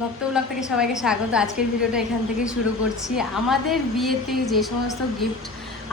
ভক্ত ব্লগ থেকে সবাইকে স্বাগত। আজকের ভিডিওটা এখান থেকে শুরু করছি। আমাদের বিয়েতে যে সমস্ত গিফট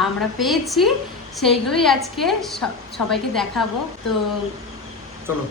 আমরা পেয়েছি সেইগুলোই আজকে সবাইকে দেখাবো। তো চলো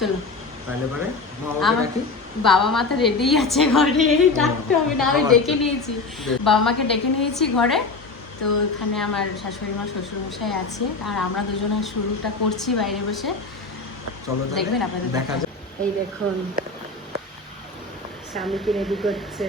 চলো তাহলে পরে আমার বাবা মা তো রেডিই আছে ঘরে, ডাকতে হবে না, আমি ডেকে নিয়েছি। বাবা মাকে ডেকে নিয়েছি ঘরে। তো এখানে আমার শাশুড়ি মা শ্বশুরমশাই আছে আর আমরা দুজনে শুরুটা করছি বাইরে বসে। চলো দেখবেন আপনাদের দেখা যাক। এই দেখুন স্বামীকে রেডি করছে।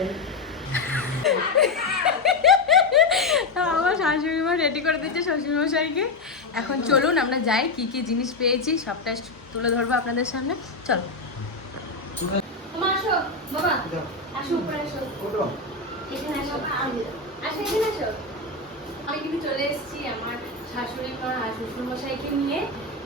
আমার শাশুড়ি মা রেডি করে দিচ্ছে শ্বশুরমশাইকে। এখন চলুন আমরা যাই, কি কি জিনিস পেয়েছি সবটা তুলে ধরবো আপনাদের সামনে। চলো আসো বাবা, আসো উপরে আসো, এখানে আসো, এখানে আসো। আমি কিন্তু চলে এসেছি আমার শাশুড়ি মা আর শ্বশুরমশাইকে নিয়ে।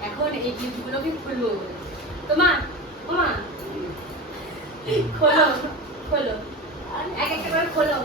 এখন এই গিফটগুলোকে খুলবো। তো মা, ও মা, খোলো খোলো, এক একটা করে খোলো।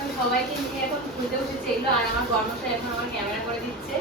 আমি সবাইকে নিয়ে এখন খুলতে বসেছি এগুলো, আর আমার কর্মশাই এখন আমার ক্যামেরা করে দিচ্ছে।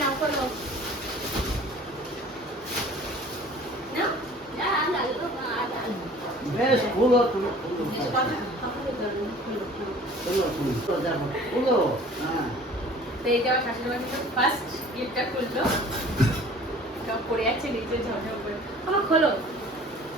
নাও খোলো, বেশ খুলো তুমি খুলো হ্যাঁ। তো এইটা আমার শাশুড়ি মা কিন্তু ফার্স্ট গিফটটা খুললো। সব পড়ে যাচ্ছে নিচে ঝরঝর করে। আমার খোলো,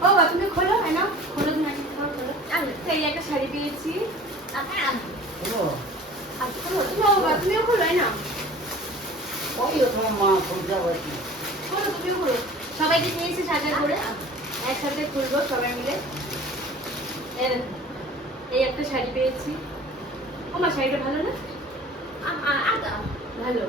ও বা তুমি খোলো, না খোলো, তুমি খোলো। তো এই একটা শাড়ি পেয়েছি। খুলো তুমিও খোলো, না ওই তোমার মা খুলতে হবে খোলো, তুমিও খোলো। সবাইকে নিয়েছি সাজা করে একসাথে খুলবো সবাই মিলে। এই একটা শাড়ি পেয়েছি। আমার শাড়িটা ভালো না? ভালো।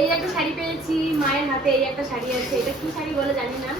এই একটা শাড়ি পেয়েছি, মায়ের হাতে এই একটা শাড়ি আছে। এটা কি শাড়ি বলে জানি না।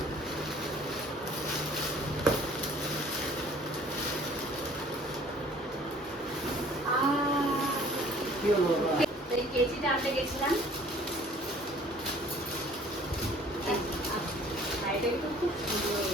এই কেচিটা আনতে গেছিলাম। শাড়িটা কিন্তু খুব সুন্দর,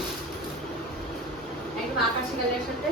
একদম আকাশি কালারের সাথে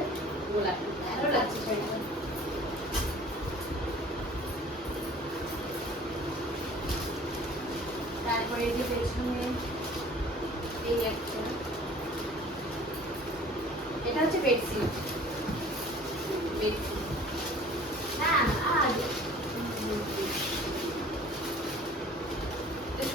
গোলাপি, ভালো লাগছে শাড়িটা। তারপরে এই যে পেছনে এই একটা, এটা হচ্ছে বেডশিট।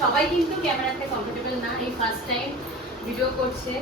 সবাই কিন্তু ক্যামেরাতে কমফোর্টেবল না, এই ফার্স্ট টাইম ভিডিও করছে,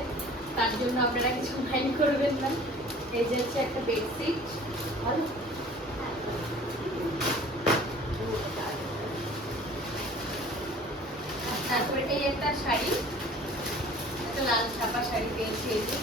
তার জন্য আপনারা কিছু মাইন্ড করবেন না। এই যে হচ্ছে একটা বেডশিট, ভালো। তারপরে এই একটা শাড়ি, একটা লাল ছাপা শাড়ি পেয়েছি। এই যে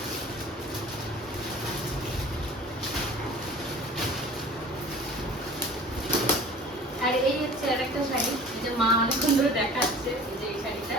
আর এই হচ্ছে আর একটা শাড়ি, যে মা অনেকক্ষণ ধরে দেখাচ্ছে। এই যে এই শাড়িটা,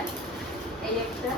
এই একটা।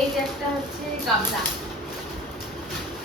এই যে একটা হচ্ছে গামলা,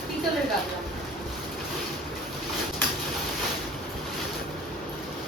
পিতলের গামলা।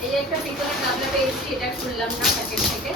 এই একটা পিতলের গামলা পেয়েছি, এটা খুললাম না প্যাকেট থেকে।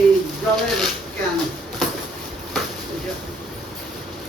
এই জলের ক্যান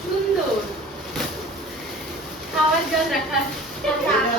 সুন্দর খাওয়ার জল রাখা।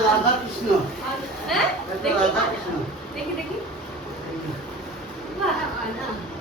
রাধা কৃষ্ণ দেখি দেখি,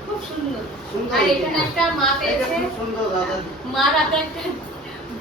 খুব সুন্দর। আর এখানে একটা মা পেয়েছে, মার হাতে একটা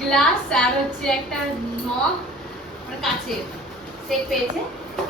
গ্লাস আর হচ্ছে একটা মগ, মানে কাছে সেট পেয়েছে।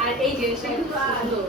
আর এই জিনিসটা কিন্তু সুন্দর,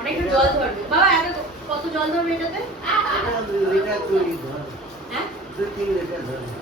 অনেকটা জল ধরবে। বাবা এত কত জল ধরবে এটাতে? হ্যাঁ 2-3 লিটার ধরে।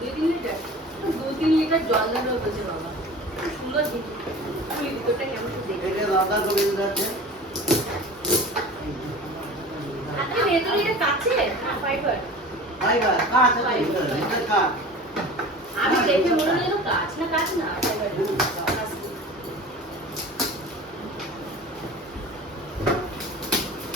2-3 লিটার, 2-3 লিটার জল ধরবে বলছে বাবা। সুন্দর জিনিস। খুলি ভিতরটা কেমন দেখে। এটা রাধা গোবিন্দ আছে। আপনি ভেতরে এটা কাছে না ফাইবার? ফাইবার কাঁচ আছে, এটা কাঁচ। আমি দেখে মনে হলো কাঁচ না, কাঁচ না ফাইবার।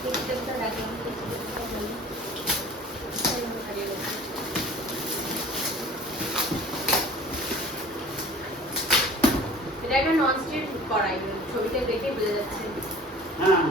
কুর্তিটা রাখলাম এটা একটা ননস্টিক কড়াই ছবিতে দেখে বোঝা যাচ্ছে হ্যাঁ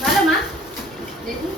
ভালো মা দেখি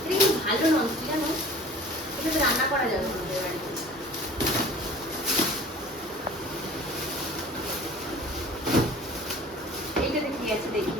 এটা কিন্তু ভালো ননস্টিক জানো এটাতে রান্না করা যাবে আমাদের বাড়িতে এইটাতে কি আছে দেখি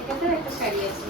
এটাতে একটা শাড়ি আছে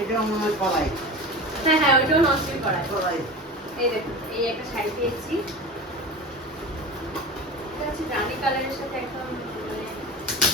এটা মনে হয় কলাই হ্যাঁ হ্যাঁ ওইটাও ননস্টিক করা কলাই এই দেখুন এই একটা শাড়ি পেয়েছি এটা হচ্ছে রানী কালারের সাথে একদম মানে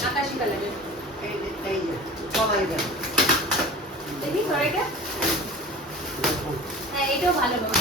আকাশি কালারের এই যে কলাইটা দেখি কড়াইটা হ্যাঁ এটাও ভালো বাবা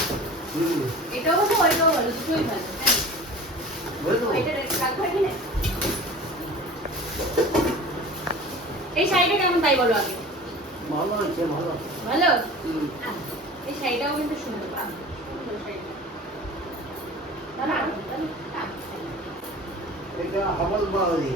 হুম এটাও ভালো ওইটাও ভালো দুটোই ভালো হ্যাঁ বুঝলো এটা রেখে রাখবো এখানে এই শাড়িটা কেমন তাই বলো আগে ভালো হয়েছে ভালো ভালো হুম এই শাড়িটাও কিন্তু সুন্দর সুন্দর শাড়িটা ভালো এটা হবল বাউরি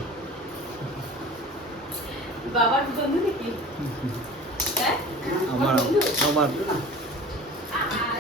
বাবার বন্ধু নাকি হ্যাঁ আমার আমার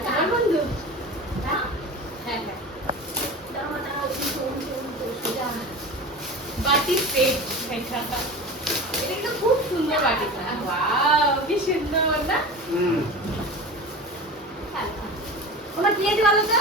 আমার বন্ধু হ্যাঁ হ্যাঁ বাটি সেট এটা কিন্তু খুব সুন্দর বাটিটা ওয়াও কি সুন্দর না হুম ওটা কি আছে বলো তো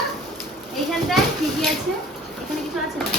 এইখানটায় কি কি আছে এখানে কিছু আছে না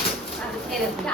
এরকম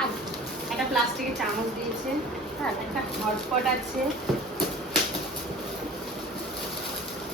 একটা প্লাস্টিকের চামচ দিয়েছে হ্যাঁ একটা হটপট আছে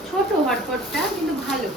ছোট হটপটটা কিন্তু ভালো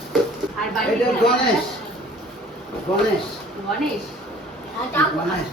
আর বাড়িতে এটা গণেশ গণেশ গণেশ গণেশ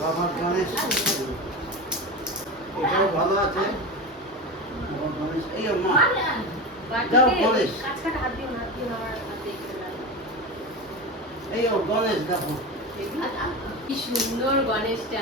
বাবার গণেশ এটাও ভালো আছে বাবার গণেশ এই মা দাও, বাটিতে গণেশ। কাঁচ কাটা হাত দিও না আমার হাতে এই গণেশ দেখো কি সুন্দর গণেশটা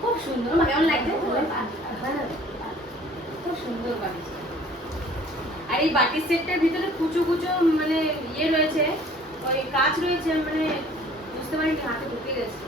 খুব সুন্দর কেমন লাগছে হ্যাঁ খুব সুন্দর গণেশ আর এই বাটির সেটটার ভিতরে কুচো কুচো মানে ইয়ে রয়েছে ওই কাঁচ রয়েছে মানে বুঝতে পারিনি হাতে ঢুকে গেছে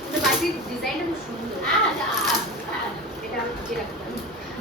কিন্তু বাটির ডিজাইনটা খুব সুন্দর এটা আমি ঢুকিয়ে রাখতে পারি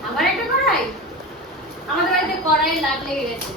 আমার একটা কড়াই আমাদের বাড়িতে কড়াইয়ে লাগ লেগে গেছে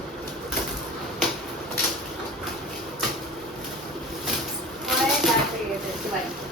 কড়াইয়ে লাগ লেগে গেছে একটু বাড়িতে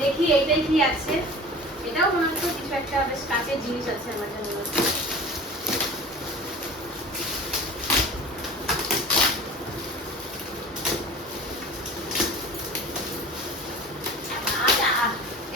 দেখি এইটাই কি আছে এটাও মনে হচ্ছে কিছু একটা বেশ কাছের জিনিস আছে আমার যা মনে হচ্ছে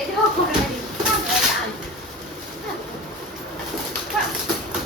এটাও কড়াই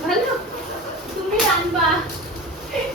ভালো তুমি রান্না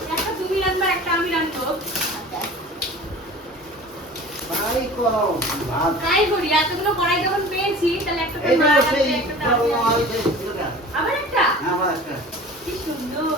একটা তুমি রান্না একটা আমি রান্না তাই করো ভাত ট্রাই করি এতগুলো কড়াই যখন পেয়েছি তাহলে একটা করে এটা মা সেই রাঁধবে, একটা তো আমি রাঁধবো। হয়েছে এটা আবার একটা আবার একটা কি সুন্দর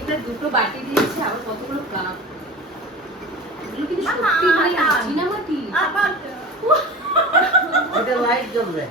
এটা দুটো বাটি দিয়েছে আবার কতগুলো কাপ এগুলো কিন্তু সত্যি ভাই চীনা মাটি এটা লাইট জ্বলবে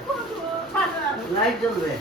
লাইট জ্বলবে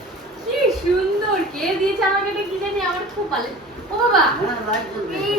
কি সুন্দর কে দিয়েছে আমাকে এটা কি জানি আমার খুব ভালো ও বাবা হ্যাঁ লাইট জ্বলবে এই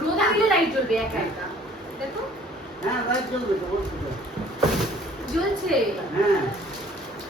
রোদে দিলে লাইট জ্বলবে একা একা দেখো হ্যাঁ লাইট জ্বলবে তো বলছি তো জ্বলছে হ্যাঁ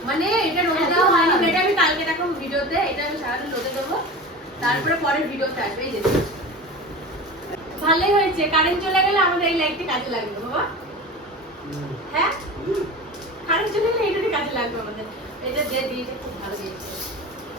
মানে এটা রোদে দেওয়া হয়নি এটা আমি কালকে দেখো ভিডিওতে এটা আমি সারাদিন রোদে দেবো তারপরে পরের ভিডিওতে আসবে এই যে ভালোই হয়েছে কারেন্ট চলে গেলে আমাদের এই লাইটটি কাজে লাগবে বাবা হুম। হ্যাঁ হুম। কারেন্ট চলে গেলে এইটাতে কাজে লাগবে আমাদের এটা যে দিয়েছে খুব ভালো দিয়েছে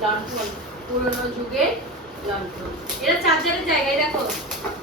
লন্ঠন পুরোনো যুগের লন্ঠন এটা চার্জারের জায়গায় দেখো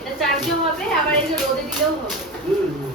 এটা চার্জও হবে আবার এই যে রোদে দিলেও হবে হুম, হুম।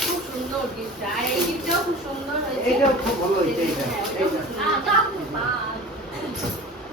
খুব সুন্দর গিফটটা আর এই গিফটটাও খুব সুন্দর হয়েছে এইটাও খুব ভালো হয়েছে এইটা হ্যাঁ, এইটা ওটাও খুব সুন্দর।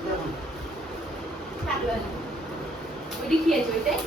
দেখুন। ওইটি কি আছে ওইটাই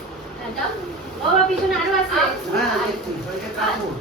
ও বাবা পিছনে আরো আছে হ্যাঁ দেখছি ওইটা কাপড়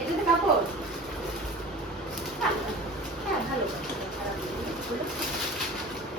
এটাতে কাপড় হ্যাঁ ভালো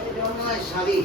এটা মনে হয় শাড়ি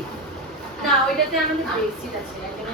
না ওইটাতে আমাদের বেডশিট আছে এখানে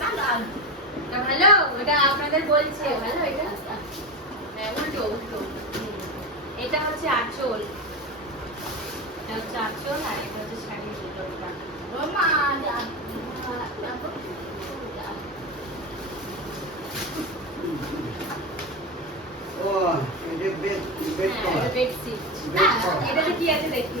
বেডশিট। Bed cover। এটাতে কি আছে দেখি।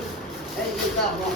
এই যে দেখো।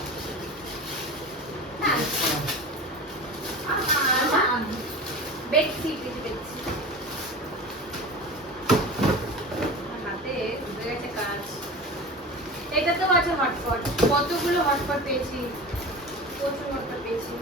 বেডশিট, এই যে বেডশিট। হাতে ঢুকে গেছে কাজ। এটাতেও আছে হটপট। কতগুলো হটপট পেয়েছি, প্রচুর হটপট পেয়েছি।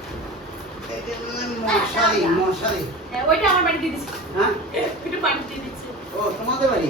এটা মানে মশারি, মশারি। হ্যাঁ, ওইটা আমার বাড়ি দিয়ে দিচ্ছি। হ্যাঁ? একটু পানি দিয়ে দিচ্ছি। ও তোমাদের বাড়ি?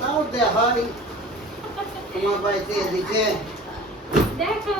তাও দেয়া হয়। তোমার বাড়িতে দিতে। দেখো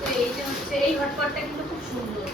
তো এই যে হচ্ছে এই হটপটটা কিন্তু খুব সুন্দর,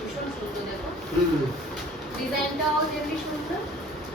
ভীষণ সুন্দর। দেখো হুম। ডিজাইনটাও যেমনি সুন্দর,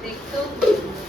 দেখতেও খুব সুন্দর।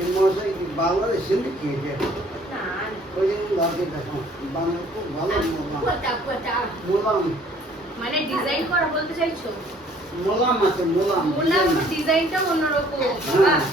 এই মশারি কি বাংলাদেশে নাকি এটা? না, ওই দিন লাগে দেখো। বাংলা খুব ভালো মোলাম। মোলাম। মানে ডিজাইন করা বলতে চাইছো? মোলাম আছে, মোলাম। মোলাম ডিজাইনটাও অন্যরকম বাবা। হ্যাঁ।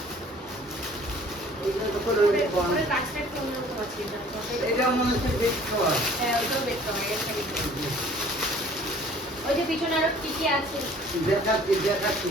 এইটা তো করে পুরো বানানো। পুরো কাজটা একটু অন্যরকম আছে এটা। এটা মনে হচ্ছে বেড কভার। হ্যাঁ, ওইটাও দেখতে হবে। ওই যে পিছনে আরো কি কি আছে। দেখাচ্ছি, দেখাচ্ছি।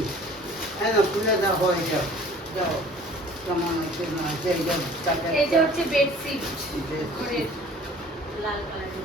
এই না, খুলে দেখো এটা। যাও। কেমন আছে না আছে, এই যে চাকা- এই যে হচ্ছে বেডশিট, বেডশিট। করে লাল কালারের।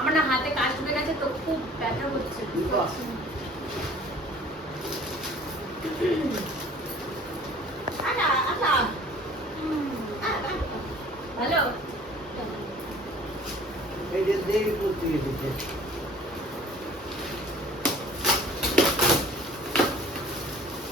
আমার না হাতে কাজ ঢুকে গেছে তো খুব ব্যথা হচ্ছে। বাহ। ভালো। এই যে দেরি করতে দিচ্ছে।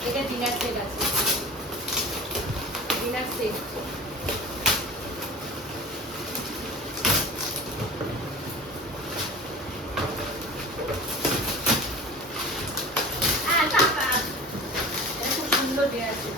এটা ডিনার সেট আছে, ডিনার সেট। এটা খুব সুন্দর ডিনার সেট।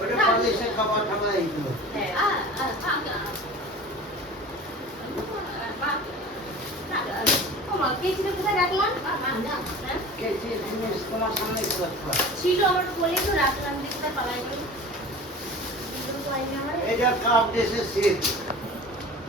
ওটা বাংলাদেশে খাবার খাবার এইগুলো। হ্যাঁ, ওমা, কেচিটা কোথায় রাখলাম? হ্যাঁ? কেচি জিনিস তোমার সামনে রাখবা। ছিল আমার কোলে, তো রাখলাম, দেখতে পালাই গেল। এটা কাপ দেশে সেট।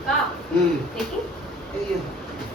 কাপ হুম। দেখি, এই যে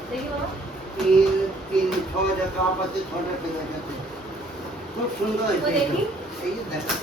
দেখি বাবা। তিন ছয়টা কাপ আছে, ছয়টা প্লেট আছে। খুব সুন্দর ও এটা। দেখি। এই যে দেখো।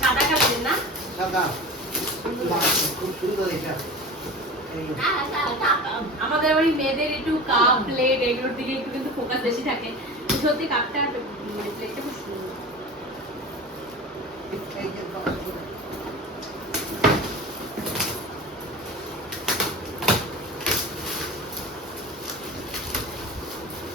সাদা কালারের না? সাদা। বাহ, খুব সুন্দর এটা। এই যে। আমাদের বাড়ি মেয়েদের একটু কাপ প্লেট এগুলোর দিকে একটু কিন্তু ফোকাস বেশি থাকে। সত্যি কাপটা মানে প্লেটটা খুব সুন্দর। এই যে বাস।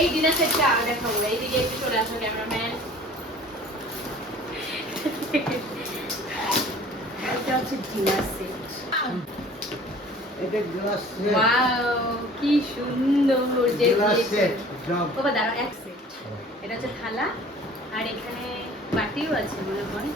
এই ডিনার সেটটা দেখাবো, এইদিকে একটু চলে আসো ক্যামেরাম্যান। এটা হচ্ছে ডিনার সেট। এটা গ্লাস সেট। ওয়াও, কি সুন্দর যে গ্লাস সেট। জগ। বাবা দাঁড়াও, এক সেট। এটা হচ্ছে থালা, আর এখানে বাটিও আছে মনে হয়।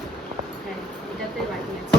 হ্যাঁ, এটাতে বাটি আছে।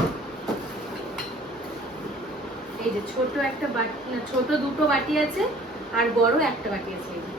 এই যে ছোট একটা বাটি, না ছোট দুটো বাটি আছে, আর বড় একটা বাটি আছে। এই যে।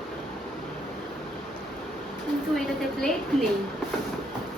কিন্তু এটাতে প্লেট নেই।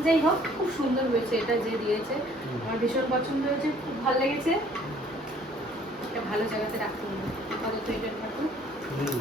যাই হোক, খুব সুন্দর হয়েছে এটা যে দিয়েছে। আমার ভীষণ পছন্দ হয়েছে, খুব ভালো লেগেছে। এটা ভালো জায়গাতে রাখতে হবে। আপাতত এটা থাকুন। হুম।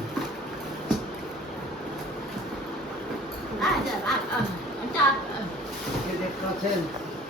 এই দেখতেছেন?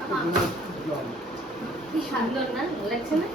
এগুলো জগ। কি সুন্দর না, ভালো লাগছে না?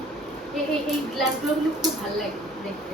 এই গ্লাসগুলো কিন্তু খুব ভালো লাগে দেখতে।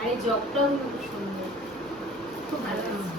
আর এই জগটাও কিন্তু খুব সুন্দর, খুব ভালো লাগছে।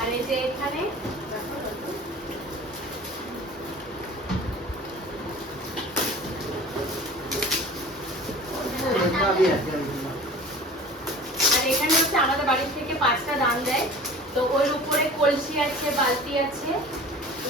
আর এই যে এখানে চাবি আছে এইগুলো। আর এখানে হচ্ছে আমাদের বাড়ি থেকে 5টা দান দেয়, তো ওর উপরে কলসি আছে, বালতি আছে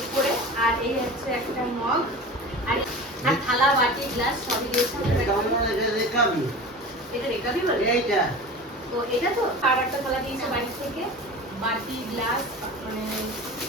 উপরে, আর এই হচ্ছে একটা মগ, আর থালা বাটি গ্লাস সবই দিয়েছে আমাদের এটা বাড়িতে। আমার এটা রেখাবি। এটা রেখাবি বলে? এইটা। তো এটা তো আর একটা থালা দিয়েছে বাড়ি থেকে, বাটি গ্লাস, মানে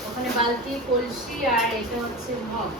ওখানে বালতি কলসি, আর এটা হচ্ছে মগ।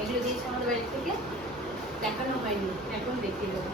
এগুলো দিয়েছে আমাদের বাড়ি থেকে, দেখানো হয়নি, এখন দেখিয়ে দেবো।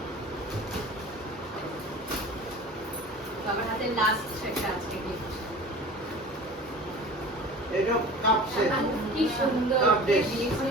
তো আমার হাতে লাস্ট একটা আজকে গিফট। এটা কাপ সেট, কি সুন্দর কাপ ডিশ। দিয়েছে,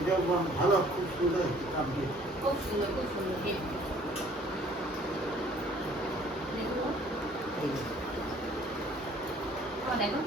এটা ভালো, খুব সুন্দর কাপ ডিশ। খুব সুন্দর, খুব সুন্দর গিফট। দেখো, এই যে, ও দেখো,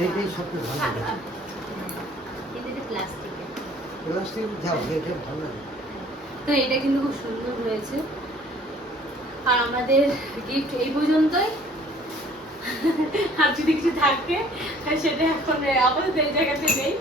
এইটাই সবচেয়ে ভালো লাগে। এটা প্লাস্টিকের। প্লাস্টিক যাও, এটা ভালো লাগে। তো এটা কিন্তু খুব সুন্দর হয়েছে। আর আমাদের গিফট এই পর্যন্তই। আর যদি কিছু থাকে সেটা এখন আপাতত এই জায়গাতে নেই।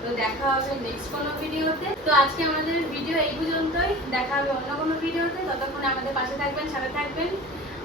তো দেখা হবে নেক্সট কোনো ভিডিওতে। তো আজকে আমাদের ভিডিও এই পর্যন্তই, দেখা হবে অন্য কোনো ভিডিওতে। ততক্ষণে আমাদের পাশে থাকবেন, সাথে থাকবেন,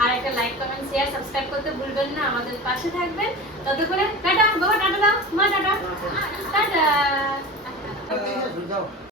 আর একটা লাইক, কমেন্ট, শেয়ার, সাবস্ক্রাইব করতে ভুলবেন না। আমাদের পাশে থাকবেন। ততক্ষণে টাটা। বাবা টাটা দাও, মা টাটা, টাটা। যাও।